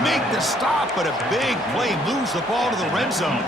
They make the stop, but a big play moves the ball to the red zone.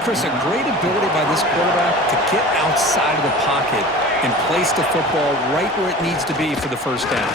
Chris, a great ability by this quarterback to get outside of the pocket and place the football right where it needs to be for the first down.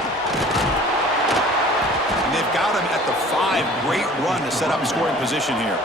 And they've got him at the 5. Great run to set up scoring position here.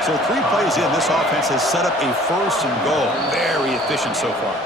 So 3 plays in, this offense has set up a 1st and goal. Very efficient so far.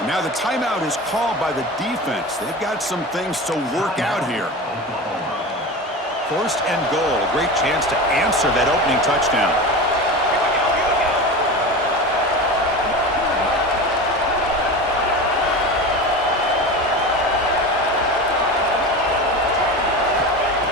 And now the timeout is called by the defense. They've got some things to work out here. 1st and goal. A great chance to answer that opening touchdown.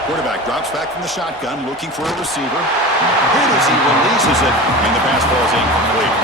Quarterback drops back from the shotgun, looking for a receiver. Hit as he releases it, and the pass ball is incomplete.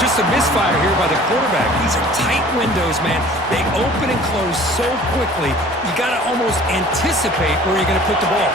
Just a misfire here by the quarterback. These are tight windows, man. They open and close so quickly, you got to almost anticipate where you're going to put the ball.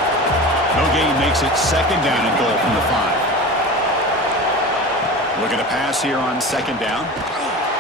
No gain makes it 2nd down and goal from the 5. Looking to pass here on 2nd down.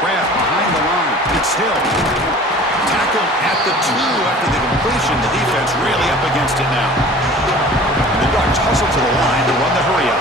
Grab behind the line. It's Hill. Tackled at the 2 after the completion. The defense really up against it now. And the Ducks hustle to the line to run the hurry up.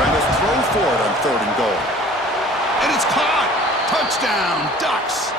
Trying to throw for it on 3rd and goal. And it's caught. Touchdown, Ducks.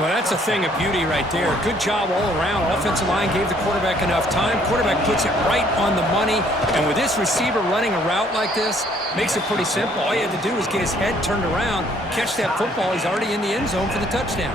Well, that's a thing of beauty right there. Good job all around. Offensive line gave the quarterback enough time. Quarterback puts it right on the money. And with this receiver running a route like this, makes it pretty simple. All you had to do is get his head turned around, catch that football. He's already in the end zone for the touchdown.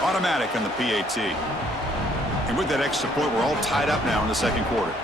Automatic on the PAT. And with that extra point, we're all tied up now in the 2nd quarter.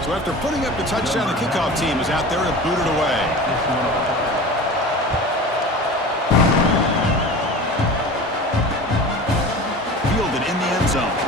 So after putting up the touchdown, the kickoff team is out there to boot it away.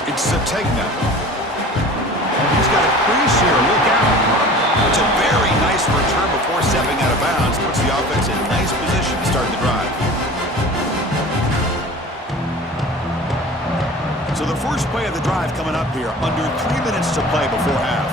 It's Sategna. He's got a crease here. Look out. It's a very nice return before stepping out of bounds. Puts the offense in nice position to start the drive. So the first play of the drive coming up here. Under 3 minutes to play before half.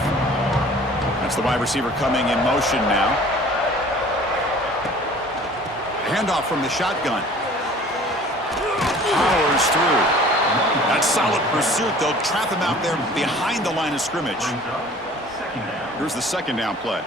That's the wide receiver coming in motion now. Handoff from the shotgun. Powers through. That's solid pursuit. They'll trap him out there behind the line of scrimmage. Here's the 2nd down play.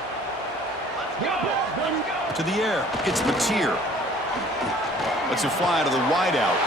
To the air. It's Mateer. Lets it fly to the wideout.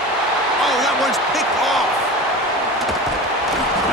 Oh, that one's picked off.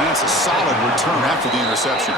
And that's a solid return after the interception.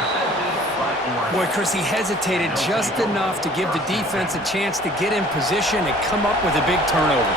Boy, Chris, he hesitated just enough to give the defense a chance to get in position and come up with a big turnover.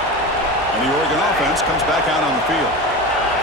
And the Oregon offense comes back out on the field.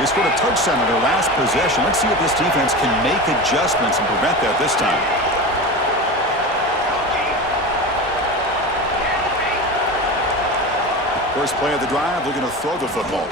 They scored a touchdown in their last possession. Let's see if this defense can make adjustments and prevent that this time. First play of the drive, looking to throw the football.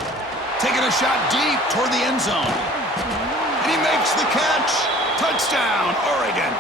Taking a shot deep toward the end zone. And he makes the catch. Touchdown, Oregon.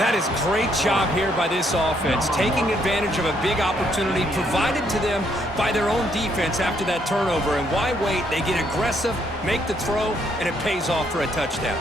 That is great job here by this offense, taking advantage of a big opportunity provided to them by their own defense after that turnover. And why wait? They get aggressive, make the throw, and it pays off for a touchdown.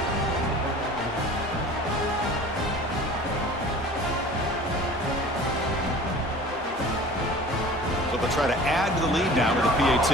So they'll try to add to the lead now with the PAT.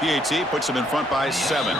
PAT puts them in front by 7.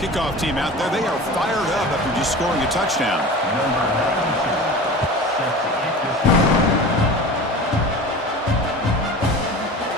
Kickoff team out there. They are fired up after just scoring a touchdown.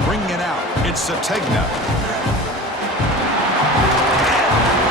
Bringing it out. It's Sategna.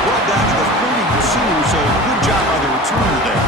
Brought down to the 32, so good job by the returner there.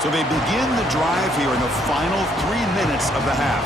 So they begin the drive here in the final 3 minutes of the half.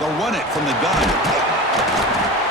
They'll run it from the gun.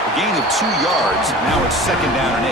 A gain of 2 yards. Now it's 2nd down and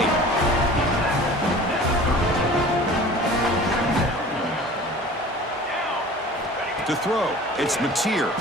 8. To throw, it's Mateer.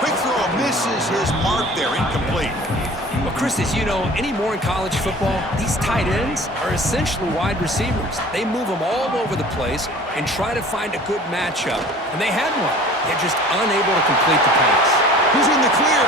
Quick throw, misses his mark there, incomplete. Well, Chris, as you know, anymore in college football, these tight ends are essentially wide receivers. They move them all over the place and try to find a good matchup. And they had one. They're just unable to complete the pass. He's in the clear.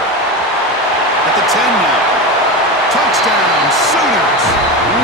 At the 10 now. Touchdown, Sooners.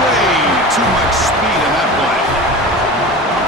Way too much speed in that play.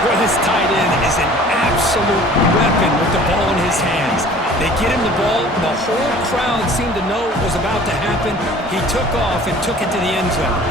Well, this tight end is an absolute weapon with the ball in his hands. They get him the ball. The whole crowd seemed to know what was about to happen. He took off and took it to the end zone.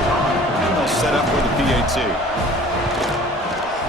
And they'll set up for the PAT.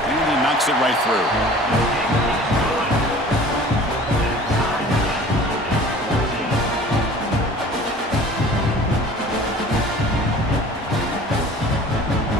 And he knocks it right through.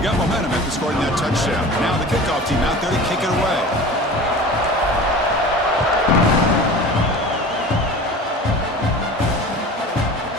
Got momentum after scoring that touchdown. Now the kickoff team out there to kick it away.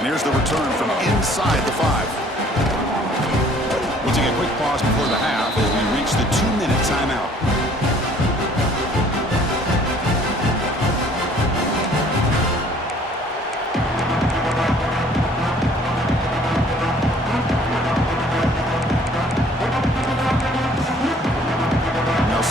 And here's the return from inside the 5. We'll take a quick pause before the half as we reach the 2-minute timeout.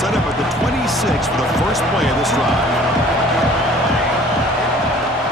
Set up at the 26 for the first play of this drive.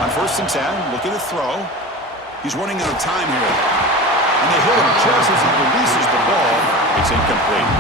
On 1st and 10, looking to throw. He's running out of time here. And they hit him just as he releases the ball. It's incomplete.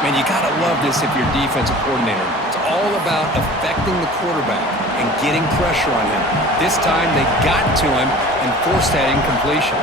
Man, you got to love this if you're defensive coordinator. It's all about affecting the quarterback and getting pressure on him. This time they got to him and forced that incompletion.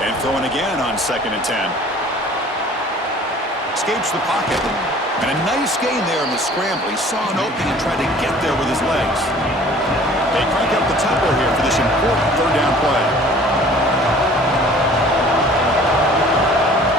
And throwing again on 2nd and 10. Escapes the pocket. And a nice gain there in the scramble. He saw an opening and tried to get there with his legs. They crank up the tempo here for this important 3rd down play.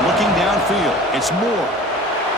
Looking downfield, it's Moore.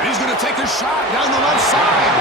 And he's going to take a shot down the left side.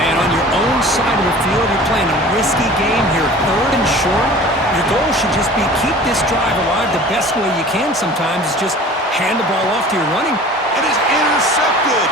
Man, on your own side of the field, you're playing a risky game here. 3rd and short. Your goal should just be keep this drive alive the best way you can sometimes is just hand the ball off to your running. It is intercepted.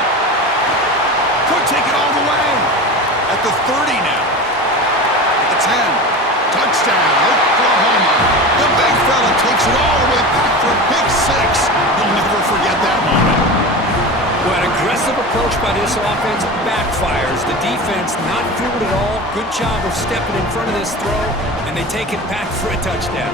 Could take it all the way. At the 30 now. At the 10. Touchdown, Oklahoma. The big fella takes it all the way back for a pick 6. He'll never forget that moment. Well, an aggressive approach by this offense backfires. The defense not fooled at all. Good job of stepping in front of this throw, and they take it back for a touchdown.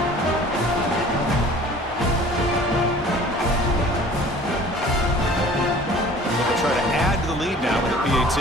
Try to add to the lead now with the PAT.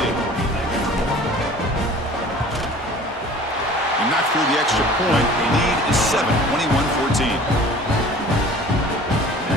He knocked through the extra point. The lead is 7, 21-14.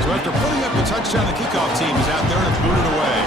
So after putting up the touchdown, the kickoff team is out there to boot it away.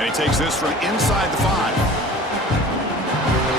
And he takes this from inside the 5.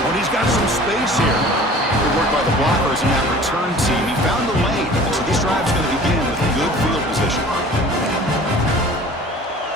When he's got some space here. Good work by the blockers in that return team. He found the lane, and so this drive's going to begin with good field position.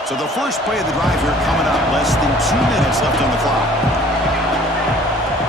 So the first play of the drive here coming up, less than 2 minutes left on the clock.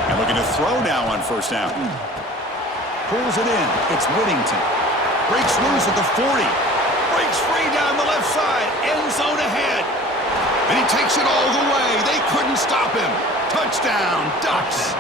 And looking to throw now on 1st down. Pulls it in. It's Whittington. Breaks loose at the 40. Breaks free down the left side. End zone ahead. And he takes it all the way. They couldn't stop him. Touchdown, Ducks.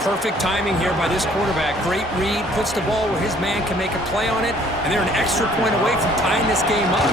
Perfect timing here by this quarterback. Great read, puts the ball where his man can make a play on it, and they're an extra point away from tying this game up.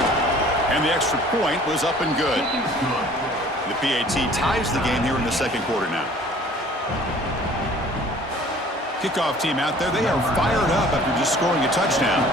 And the extra point was up and good. The PAT ties the game here in the 2nd quarter now. Kickoff team out there, they are fired up after just scoring a touchdown.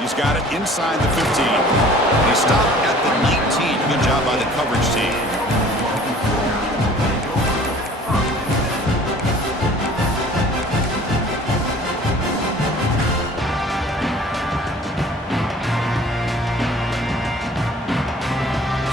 He's got it inside the 15. He stopped at the 19. Good job by the coverage team.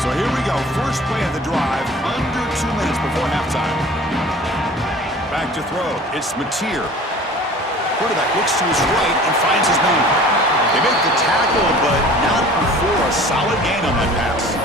So here we go. First play of the drive, under 2 minutes before halftime. Back to throw. It's Mateer. Quarterback looks to his right and finds his man. They make the tackle, but not before a solid gain on that pass.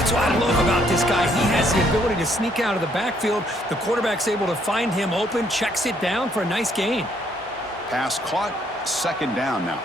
That's what I love about this guy. He has the ability to sneak out of the backfield. The quarterback's able to find him open, checks it down for a nice gain. Pass caught, 2nd down now.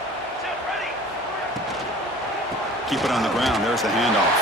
Keep it on the ground. There's the handoff.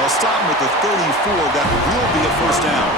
They'll stop him at the 34. That will be a 1st down.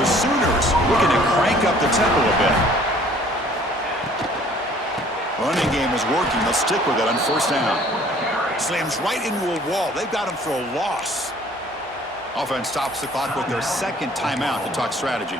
The Sooners looking to crank up the tempo a bit. Running game is working. They'll stick with it on first down. Slams right into a wall. They've got him for a loss. Offense stops the clock with their second timeout to talk strategy.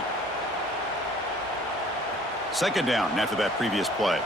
Second down after that previous play.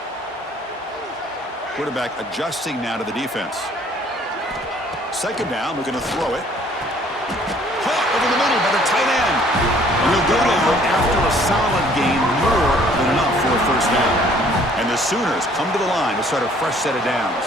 Quarterback adjusting now to the defense. Second down, we're going to throw it. Caught over the middle by the tight end. And he'll go to it after a solid gain, more than enough for a first down. And the Sooners come to the line to start a fresh set of downs.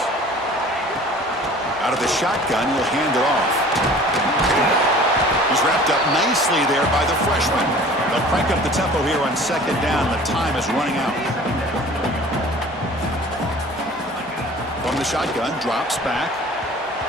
Out of the shotgun, he'll hand it off. He's wrapped up nicely there by the freshman. They'll crank up the tempo here on second down. The time is running out. From the shotgun, drops back.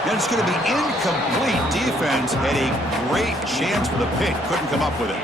And it's going to be incomplete. Defense had a great chance for the pick. Couldn't come up with it.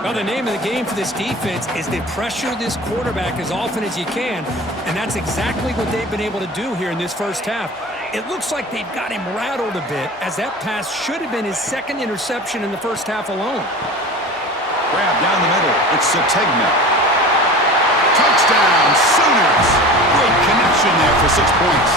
Well, the name of the game for this defense is to pressure this quarterback as often as you can, and that's exactly what they've been able to do here in this first half. It looks like they've got him rattled a bit, as that pass should have been his second interception in the first half alone. Grab down the middle. It's Sategna. Touchdown, Sooners. Great connection there for 6 points.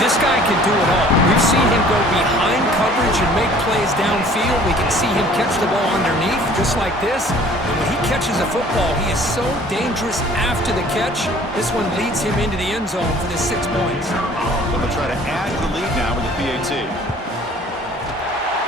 This guy can do it all. We've seen him go behind coverage and make plays downfield. We can see him catch the ball underneath, just like this. And when he catches a football, he is so dangerous after the catch. This one leads him into the end zone for the 6 points. So they'll try to add to the lead now with the PAT.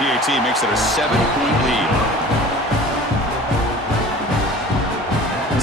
PAT makes it a 7-point lead.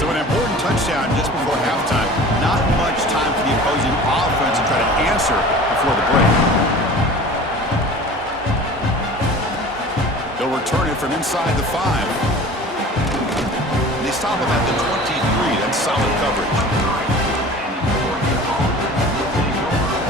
So an important touchdown just before halftime. Not much time for the opposing offense to try to answer before the break. They'll return it from inside the 5. And they stop him at the 23. That's solid coverage.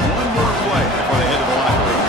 One more play before they head to the locker room.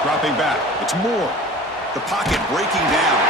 Dropping back. It's Moore. The pocket breaking down.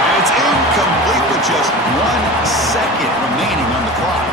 And it's incomplete with just 1 second remaining on the clock.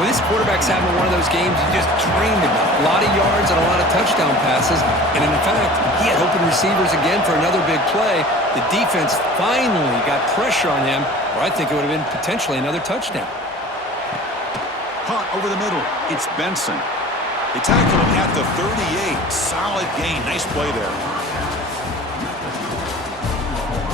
Well, this quarterback's having one of those games you just dreamed about. A lot of yards and a lot of touchdown passes. And in fact, he had open receivers again for another big play. The defense finally got pressure on him, or I think it would have been potentially another touchdown. Caught over the middle. It's Benson. They tackle him at the 38. Solid gain. Nice play there.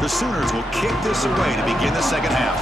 The Sooners will kick this away to begin the second half.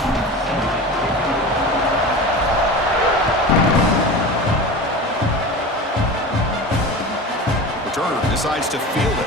Returner decides to field it.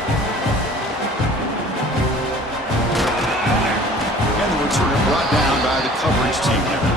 And the returner brought down by the coverage team there.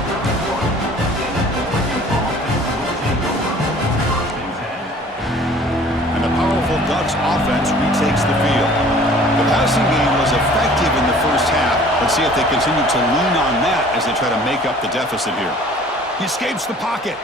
And the powerful Ducks offense retakes the field. The passing game was effective in the first half. Let's see if they continue to lean on that as they try to make up the deficit here. He escapes the pocket.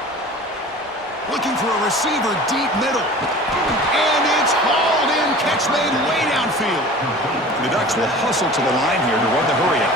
Looking for a receiver deep middle. And it's hauled in. Catch made way downfield. The Ducks will hustle to the line here to run the hurry up.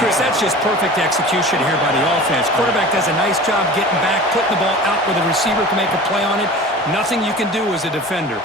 Chris, that's just perfect execution here by the offense. Quarterback does a nice job getting back, putting the ball out where the receiver can make a play on it. Nothing you can do as a defender.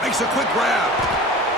Makes a quick grab.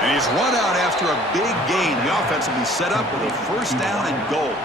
And he's run out after a big gain. The offense will be set up with a first down and goal.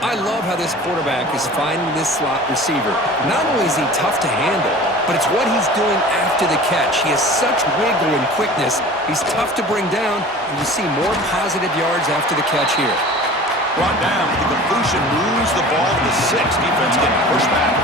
I love how this quarterback is finding this slot receiver. Not only is he tough to handle, but it's what he's doing after the catch. He has such wiggle and quickness. He's tough to bring down, and you see more positive yards after the catch here. Brought down. The completion moves the ball to the 6. Defense getting pushed back.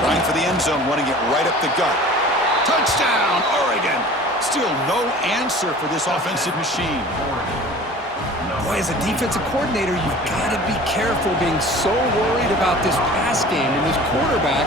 Trying for the end zone, running it right up the gut. Touchdown, Oregon! Still no answer for this offensive machine. Boy, as a defensive coordinator, you've got to be careful being so worried about this pass game and this quarterback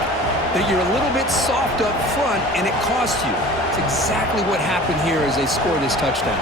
that you're a little bit soft up front and it costs you. It's exactly what happened here as they score this touchdown.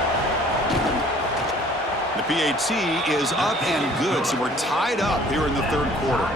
The PAT is up and good, so we're tied up here in the third quarter.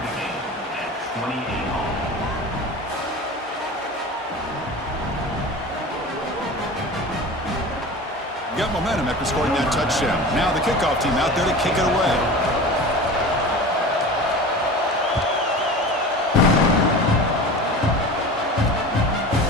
Got momentum after scoring that touchdown. Now the kickoff team out there to kick it away.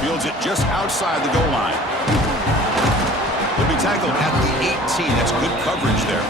Fields it just outside the goal line. He'll be tackled at the 18. That's good coverage there.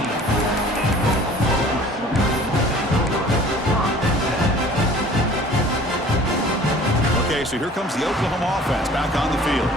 Okay, so here comes the Oklahoma offense back on the field.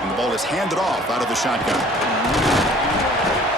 And the ball is handed off out of the shotgun.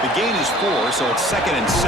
The gain is 4, so it's 2nd and 6.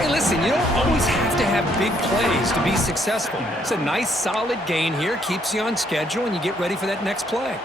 Hey, listen, you don't always have to have big plays to be successful. It's a nice, solid gain here, keeps you on schedule, and you get ready for that next play.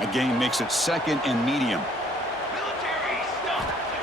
A gain makes it 2nd and medium.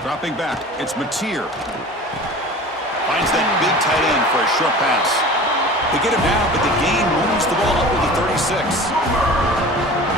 Dropping back, it's Mateer. Finds that big tight end for a short pass. They get him down, but the gain moves the ball up to the 36.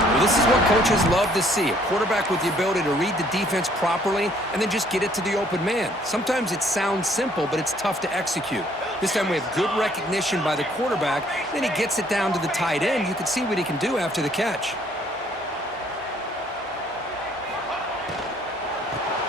Well, this is what coaches love to see. A quarterback with the ability to read the defense properly and then just get it to the open man. Sometimes it sounds simple, but it's tough to execute. This time we have good recognition by the quarterback. Then he gets it down to the tight end. You can see what he can do after the catch.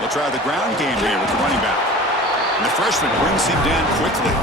They'll try the ground game here with the running back. And the freshman brings him down quickly.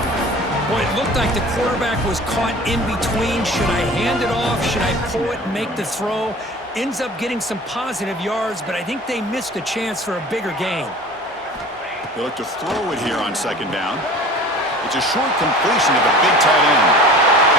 Boy, it looked like the quarterback was caught in between. Should I hand it off? Should I pull it and make the throw? Ends up getting some positive yards, but I think they missed a chance for a bigger gain. They look to throw it here on 2nd down. It's a short completion of the big tight end.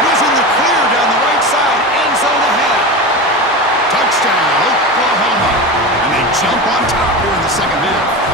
And he's in the clear down the right side. End zone ahead. Touchdown, Oklahoma. And they jump on top here in the second half.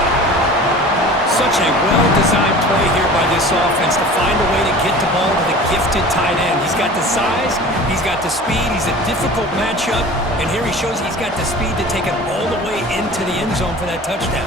Such a well-designed play here by this offense to find a way to get the ball to the gifted tight end. He's got the size, he's got the speed, he's a difficult matchup, and here he shows he's got the speed to take it all the way into the end zone for that touchdown.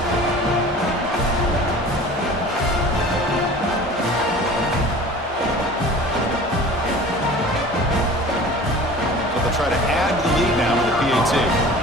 So they'll try to add to the lead now with the PAT.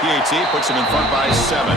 PAT puts him in front by 7.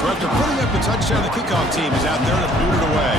So after putting up the touchdown, the kickoff team is out there to boot it away.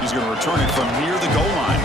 He's going to return it from near the goal line.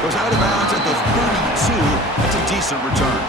Goes out of bounds at the 32. That's a decent return.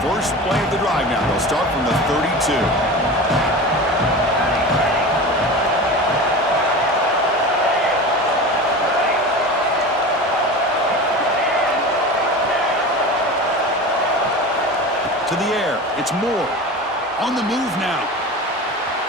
First play of the drive now. They'll start from the 32. To the air. It's Moore. On the move now.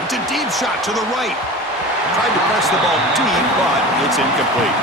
It's a deep shot to the right. Tried to press the ball deep, but it's incomplete.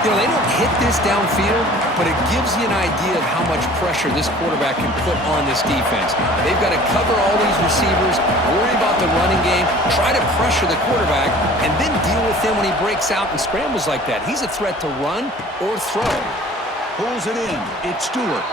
You know, they don't hit this downfield, but it gives you an idea of how much pressure this quarterback can put on this defense. They've got to cover all these receivers, worry about the running game, try to pressure the quarterback, and then deal with him when he breaks out and scrambles like that. He's a threat to run or throw. Pulls it in. It's Stewart.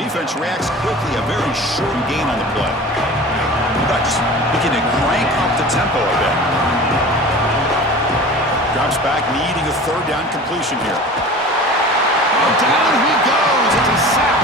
Defense reacts quickly. A very short gain on the play. Ducks looking to crank up the tempo a bit. Drops back, needing a 3rd down completion here. And down he goes. It's a sack.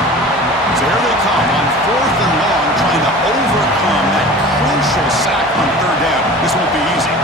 So here they come on 4th and long, trying to overcome that crucial sack on 3rd down. This won't be easy.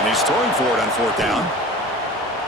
And he's throwing for it on 4th down.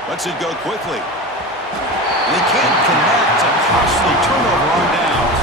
Lets it go quickly. And they can't connect. A costly turnover on downs.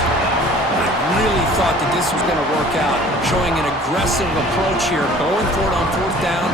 I really thought that this was going to work out, showing an aggressive approach here, going for it on 4th down.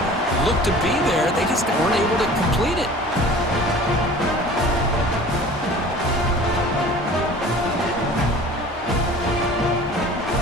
Looked to be there. They just weren't able to complete it.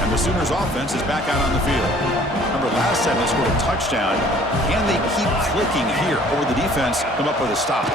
And the Sooners offense is back out on the field. Remember, last time they scored a touchdown. Can they keep clicking here, or will the defense come up with a stop?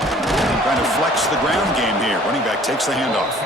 Trying to flex the ground game here. Running back takes the handoff.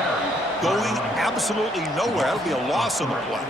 Going absolutely nowhere. That'll be a loss on the play.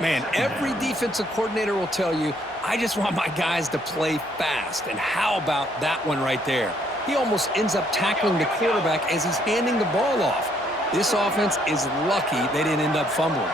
Man, every defensive coordinator will tell you, I just want my guys to play fast. And how about that one right there? He almost ends up tackling the quarterback as he's handing the ball off. This offense is lucky they didn't end up fumbling.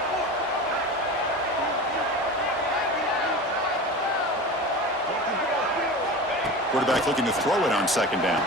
Quarterback looking to throw it on second down.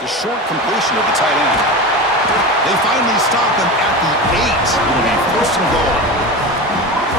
It's a short completion of the tight end. They finally stop him at the 8. It'll be first and goal.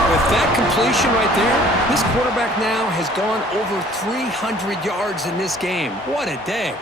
With that completion right there, this quarterback now has gone over 300 yards in this game. What a day.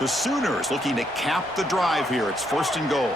The Sooners looking to cap the drive here. It's first and goal.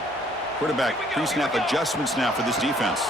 Quarterback pre-snap adjustments now for this defense.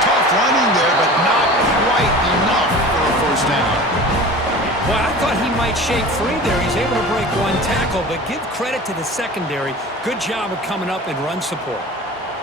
Tough running there, but not quite enough for a first down. Well, I thought he might shake free there. He's able to break one tackle, but give credit to the secondary. Good job of coming up and run support.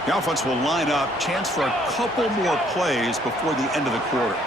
The offense will line up. Chance for a couple more plays before the end of the quarter.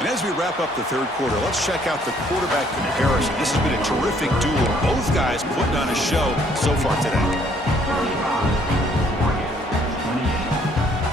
And as we wrap up the third quarter, let's check out the quarterback comparison. This has been a terrific duel. Both guys putting on a show so far today.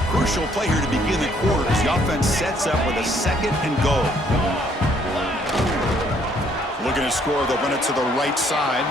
Crucial play here to begin the quarter as the offense sets up with a second and goal. Looking to score, they'll run it to the right side.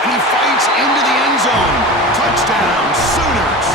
And he fights into the end zone. Touchdown, Sooners.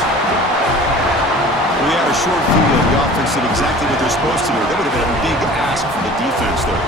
We had a short field. The offense did exactly what they're supposed to do. That would have been a big ask for the defense there.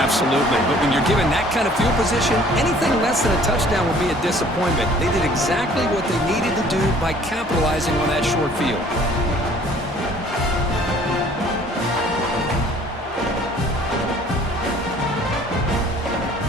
Absolutely. But when you're given that kind of field position, anything less than a touchdown would be a disappointment. They did exactly what they needed to do by capitalizing on that short field.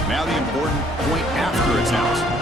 Now the important point after it's out.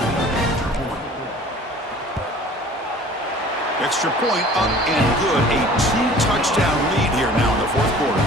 Extra point up and good. A 2-touchdown lead here now in the fourth quarter.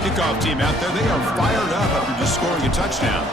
Kickoff team out there. They are fired up after just scoring a touchdown.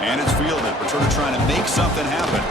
And it's fielded. Returner trying to make something happen.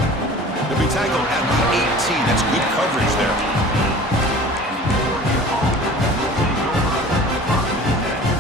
He'll be tackled at the 18. That's good coverage there.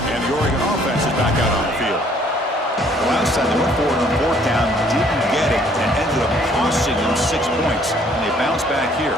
And the Oregon offense is back out on the field. The last time they went forward on fourth down, didn't get it, and ended up costing them 6 points. And they bounce back here.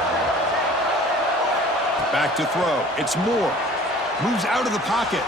Back to throw. It's Moore. Moves out of the pocket.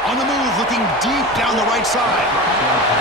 On the move, looking deep down the right side.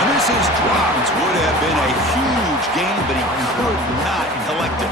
And this is dropped. Would have been a huge gain, but he could not collect it.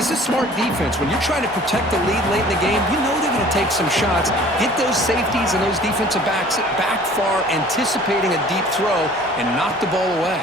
This is smart defense. When you're trying to protect the lead late in the game, you know they're going to take some shots, get those safeties and those defensive backs back far, anticipating a deep throw, and knock the ball away.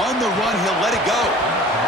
On the run, he'll let it go.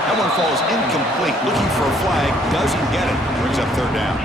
That one falls incomplete. Looking for a flag, doesn't get it. Brings up third down.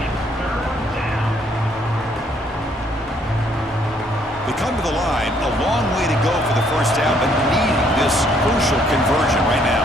They come to the line, a long way to go for the first down, but needing this crucial conversion right now.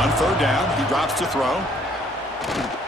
On third down, he drops to throw.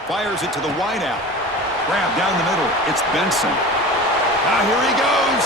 Fires it to the wideout. Grab down the middle. It's Benson. Now here he goes.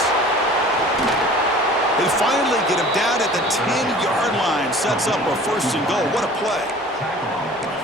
They finally get him down at the 10-yard line. Sets up a first and goal. What a play.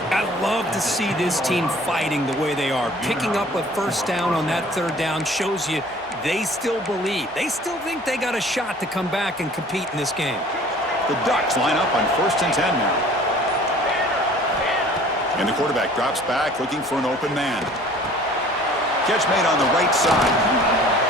I love to see this team fighting the way they are. Picking up a first down on that third down shows you they still believe. They still think they got a shot to come back and compete in this game. The Ducks line up on first and 10 now. And the quarterback drops back looking for an open man. Catch made on the right side.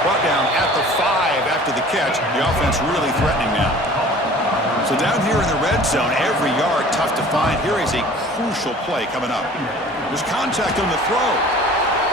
Brought down at the 5 after the catch. The offense really threatening now. So down here in the red zone, every yard tough to find. Here is a crucial play coming up. There's contact on the throw.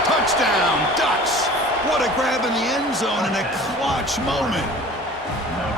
Touchdown, Ducks. What a grab in the end zone in a clutch moment.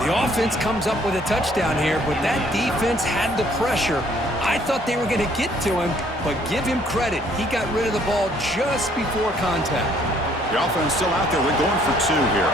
The offense comes up with a touchdown here, but that defense had the pressure. I thought they were going to get to him, but give him credit. He got rid of the ball just before contact. The offense still out there. They're going for 2 here.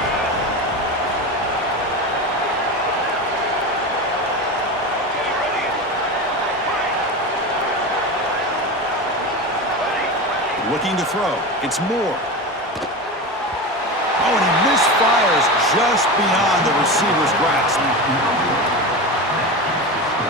Looking to throw. It's Moore. Oh, and he misfires just beyond the receiver's grasp.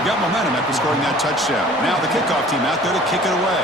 Got momentum after scoring that touchdown. Now the kickoff team out there to kick it away.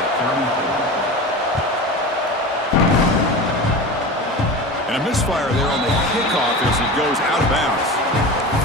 A misfire there on the kickoff as it goes out of bounds.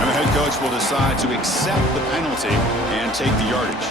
And the head coach will decide to accept the penalty and take the yardage.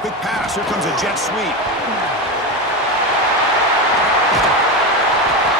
Quick pass. Here comes a jet sweep.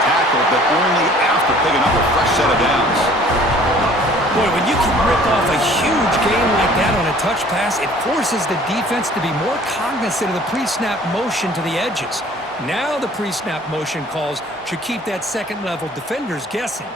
Tackled, but only after picking up a fresh set of downs. Boy, when you can rip off a huge gain like that on a touch pass, it forces the defense to be more cognizant of the pre-snap motion to the edges. Now the pre-snap motion calls should keep that second-level defenders guessing.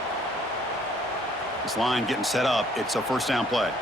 This line getting set up. It's a first down play.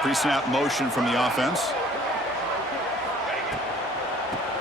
Pre-snap motion from the offense.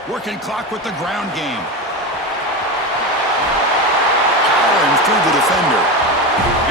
Working clock with the ground game. Powering through the defender.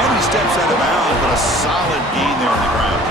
And he steps out of bounds, but a solid gain there on the ground.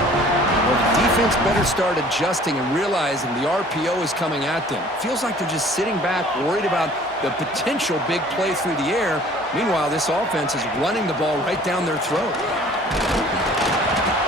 Well, the defense better start adjusting and realizing the RPO is coming at them. Feels like they're just sitting back, worried about the potential big play through the air. Meanwhile, this offense is running the ball right down their throat.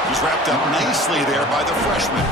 He's wrapped up nicely there by the freshman.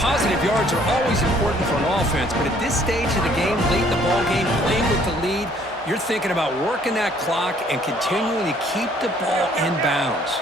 Positive yards are always important for an offense, but at this stage of the game, late in the ball game, playing with the lead, you're thinking about working that clock and continuing to keep the ball in bounds.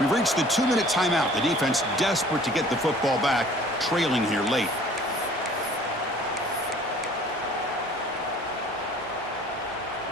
We've reached the 2-minute timeout. The defense desperate to get the football back, trailing here late.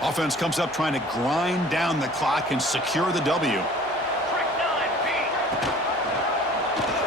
Offense comes up trying to grind down the clock and secure the W.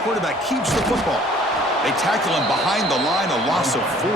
Quarterback keeps the football. They tackle him behind the line, a loss of 4.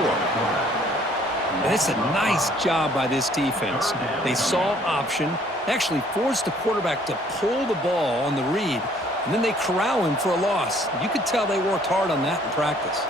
And it's a nice job by this defense. They saw option, actually forced the quarterback to pull the ball on the read, and then they corral him for a loss. You could tell they worked hard on that in practice.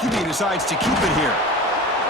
QB decides to keep it here,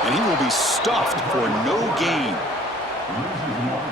and he will be stuffed for no gain.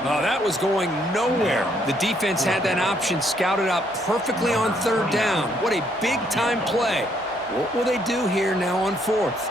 Oh, that was going nowhere. The defense had that option scouted out perfectly on third down. What a big-time play. What will they do here now on fourth?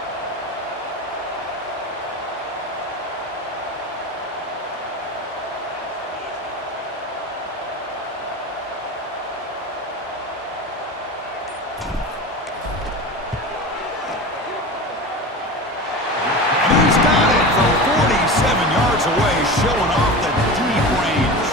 Away, showing off the deep range.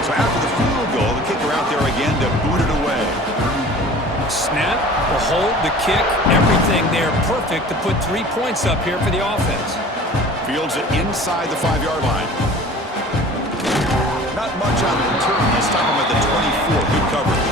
So after the field goal, the kicker out there again to boot it away. Snap, the hold, the kick, everything there perfect to put 3 points up here for the offense. Fields it inside the 5-yard line. Not much on the return. He's stuck him at the 24. Good coverage.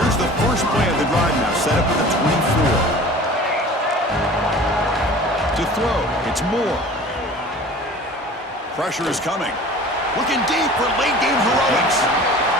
Here's the first play of the drive now, set up at the 24. To throw, it's Moore. Pressure is coming. Looking deep for late game heroics.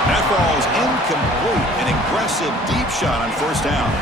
That ball is incomplete. An aggressive deep shot on first down.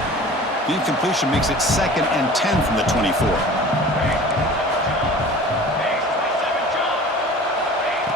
The incompletion makes it 2nd and 10 from the 24.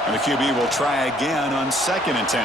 And the QB will try again on 2nd and 10.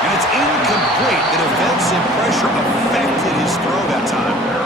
And it's incomplete. The defensive pressure affected his throw that time.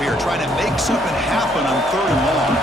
Here trying to make something happen on 3rd and long.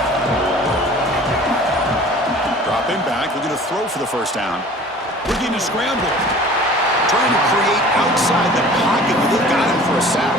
Drop him back, looking to throw for the first down. Looking to scramble. Trying to create outside the pocket, but they've got him for a sack.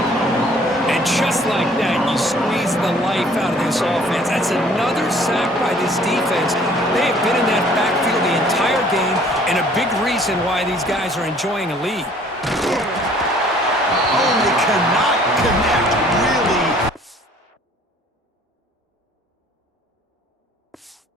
And just like that, you squeeze the life out of this offense. That's another sack by this defense. They have been in that backfield the entire game, and a big reason why these guys are enjoying a lead. Oh, they cannot